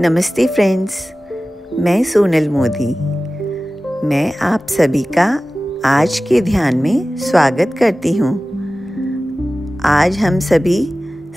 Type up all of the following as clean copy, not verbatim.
नमस्ते फ्रेंड्स, मैं सोनल मोदी। मैं आप सभी का आज के ध्यान में स्वागत करती हूँ। आज हम सभी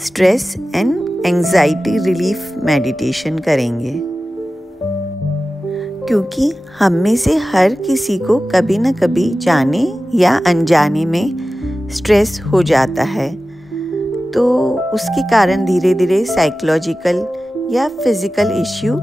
stress and anxiety relief meditation करेंगे, क्योंकि हम में से हर किसी को कभी न कभी जाने या अनजाने में स्ट्रेस हो जाता है। तो उसके कारण धीरे धीरे साइकोलॉजिकल या फिज़िकल इश्यू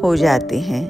हो जाते हैं।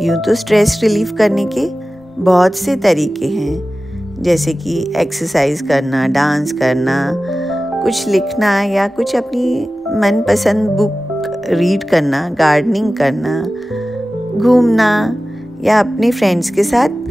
यूँ तो स्ट्रेस रिलीफ करने के बहुत से तरीके हैं, जैसे कि एक्सरसाइज करना, डांस करना, कुछ लिखना या कुछ अपनी मनपसंद बुक रीड करना, गार्डनिंग करना, घूमना या अपने फ्रेंड्स के साथ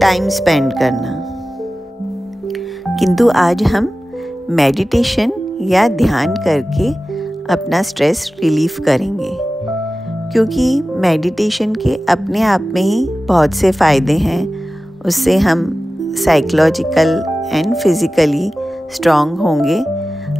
टाइम स्पेंड करना। किंतु आज हम मेडिटेशन या ध्यान करके अपना स्ट्रेस रिलीफ करेंगे, क्योंकि मेडिटेशन के अपने आप में ही बहुत से फ़ायदे हैं। उससे हम साइकोलॉजिकल एंड फिज़िकली स्ट्रॉन्ग होंगे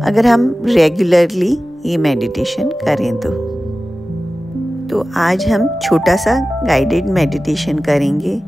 अगर हम रेगुलरली ये मेडिटेशन करें तो आज हम छोटा सा गाइडेड मेडिटेशन करेंगे,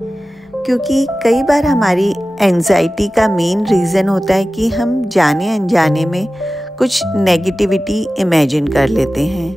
क्योंकि कई बार हमारी एंजाइटी का मेन रीज़न होता है कि हम जाने अनजाने में कुछ नेगेटिविटी इमेजिन कर लेते हैं।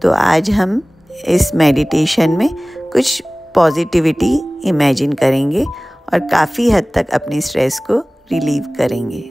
तो आज हम इस मेडिटेशन में कुछ पॉजिटिविटी इमेजिन करेंगे और काफ़ी हद तक अपने स्ट्रेस को रिलीव करेंगे।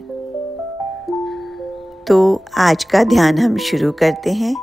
तो आज का ध्यान हम शुरू करते हैं।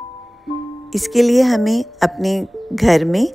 इसके लिए हमें अपने घर में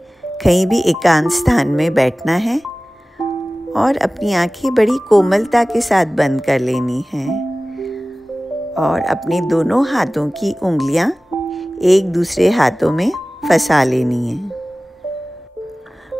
कहीं भी एकांत स्थान में बैठना है और अपनी आंखें बड़ी कोमलता के साथ बंद कर लेनी हैं और अपने दोनों हाथों की उंगलियां एक दूसरे हाथों में फंसा लेनी है।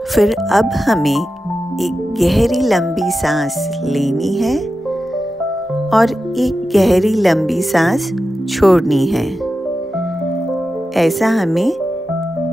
फिर अब हमें एक गहरी लंबी सांस लेनी है और एक गहरी लंबी सांस छोड़नी है। ऐसा हमें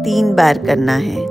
3 बार करना है।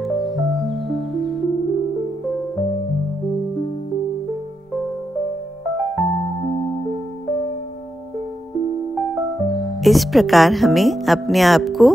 इस प्रकार हमें अपने आप को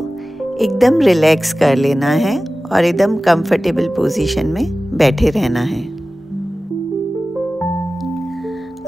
एकदम रिलैक्स कर लेना है और एकदम कंफर्टेबल पोजीशन में बैठे रहना है।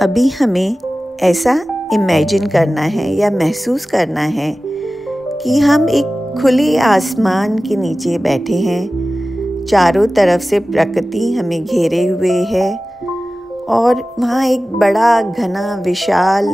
अभी हमें ऐसा इमेजिन करना है या महसूस करना है कि हम एक खुले आसमान के नीचे बैठे हैं। चारों तरफ से प्रकृति हमें घेरे हुए है और वहाँ एक बड़ा घना विशाल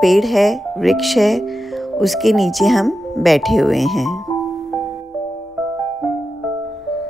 पेड़ है, वृक्ष है, उसके नीचे हम बैठे हुए हैं।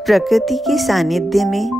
प्रकृति के सानिध्य में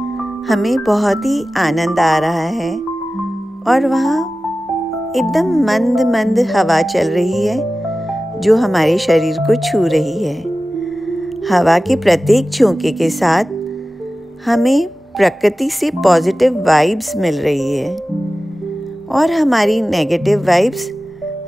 हमें बहुत ही आनंद आ रहा है और वहाँ एकदम मंद मंद हवा चल रही है जो हमारे शरीर को छू रही है। हवा के प्रत्येक झोंके के साथ हमें प्रकृति से पॉजिटिव वाइब्स मिल रही है और हमारी नेगेटिव वाइब्स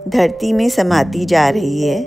धरती में समाती जा रही है।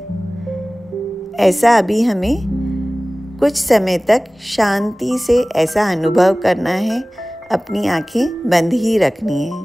ऐसा अभी हमें कुछ समय तक शांति से ऐसा अनुभव करना है। अपनी आंखें बंद ही रखनी है।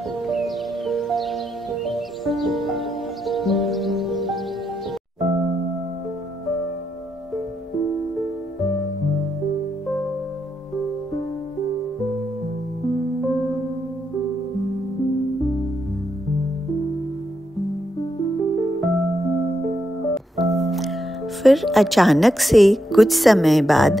फिर अचानक से कुछ समय बाद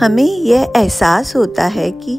हमें यह एहसास होता है कि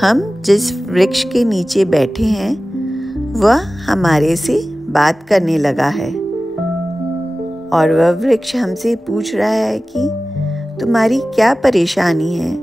हम जिस वृक्ष के नीचे बैठे हैं वह हमारे से बात करने लगा है और वह वृक्ष हमसे पूछ रहा है कि तुम्हारी क्या परेशानी है,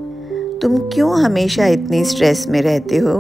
तुम क्यों हमेशा इतने स्ट्रेस में रहते हो।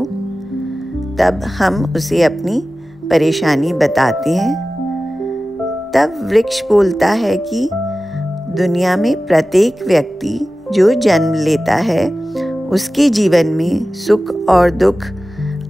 तब हम उसे अपनी परेशानी बताते हैं। तब वृक्ष बोलता है कि दुनिया में प्रत्येक व्यक्ति जो जन्म लेता है उसके जीवन में सुख और दुख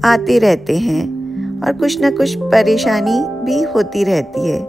आते रहते हैं और कुछ न कुछ परेशानी भी होती रहती है,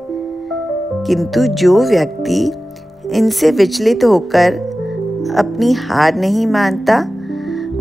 किंतु जो व्यक्ति इनसे विचलित होकर अपनी हार नहीं मानता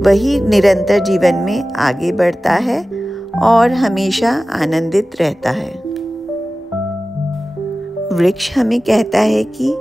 वही निरंतर जीवन में आगे बढ़ता है और हमेशा आनंदित रहता है। वृक्ष हमें कहता है कि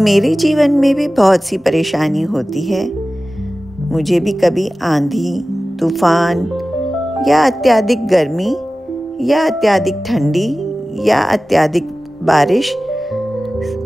मेरे जीवन में भी बहुत सी परेशानी होती है, मुझे भी कभी आंधी, तूफान या अत्यधिक गर्मी या अत्यधिक ठंडी या अत्यधिक बारिश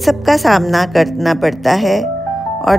सबका सामना करना पड़ता है और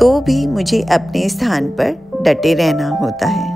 तो भी मुझे अपने स्थान पर डटे रहना होता है।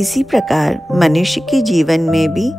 इसी प्रकार मनुष्य के जीवन में भी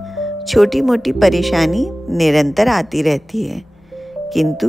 छोटी मोटी परेशानी निरंतर आती रहती है, किंतु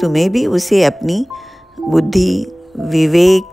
तुम्हें भी उसे अपनी बुद्धि, विवेक,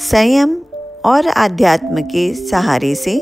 संयम और आध्यात्म के सहारे से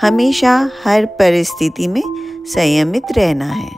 हमेशा हर परिस्थिति में संयमित रहना है।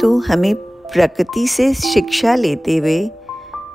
तो हमें प्रकृति से शिक्षा लेते हुए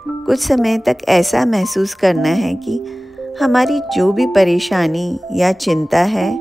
कुछ समय तक ऐसा महसूस करना है कि हमारी जो भी परेशानी या चिंता है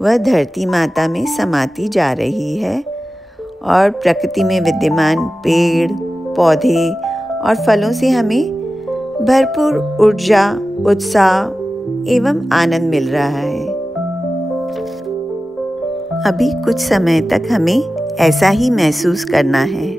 वह धरती माता में समाती जा रही है और प्रकृति में विद्यमान पेड़, पौधे और फलों से हमें भरपूर ऊर्जा, उत्साह एवं आनंद मिल रहा है। अभी कुछ समय तक हमें ऐसा ही महसूस करना है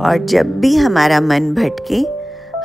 और जब भी हमारा मन भटके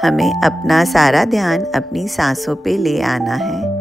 हमें अपना सारा ध्यान अपनी सांसों पे ले आना है।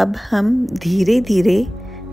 अब हम धीरे धीरे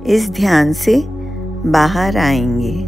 इस ध्यान से बाहर आएंगे।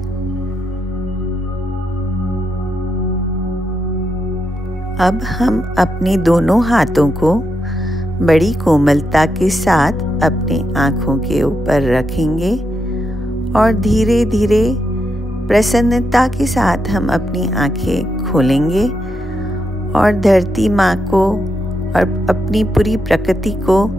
अब हम अपने दोनों हाथों को बड़ी कोमलता के साथ अपने आँखों के ऊपर रखेंगे और धीरे धीरे प्रसन्नता के साथ हम अपनी आँखें खोलेंगे और धरती माँ को और अपनी पूरी प्रकृति को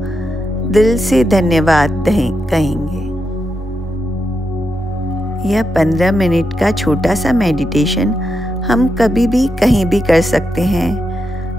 दिल से धन्यवाद कहेंगे। यह 15 मिनट का छोटा सा मेडिटेशन हम कभी भी कहीं भी कर सकते हैं।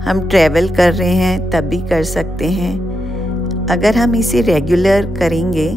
हम ट्रैवल कर रहे हैं तब भी कर सकते हैं। अगर हम इसे रेगुलर करेंगे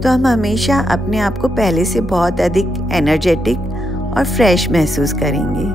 तो हम हमेशा अपने आप को पहले से बहुत अधिक एनर्जेटिक और फ्रेश महसूस करेंगे।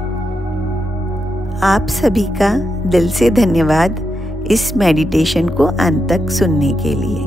आप सभी का दिल से धन्यवाद इस मेडिटेशन को अंत तक सुनने के लिए।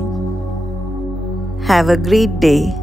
Have a great day.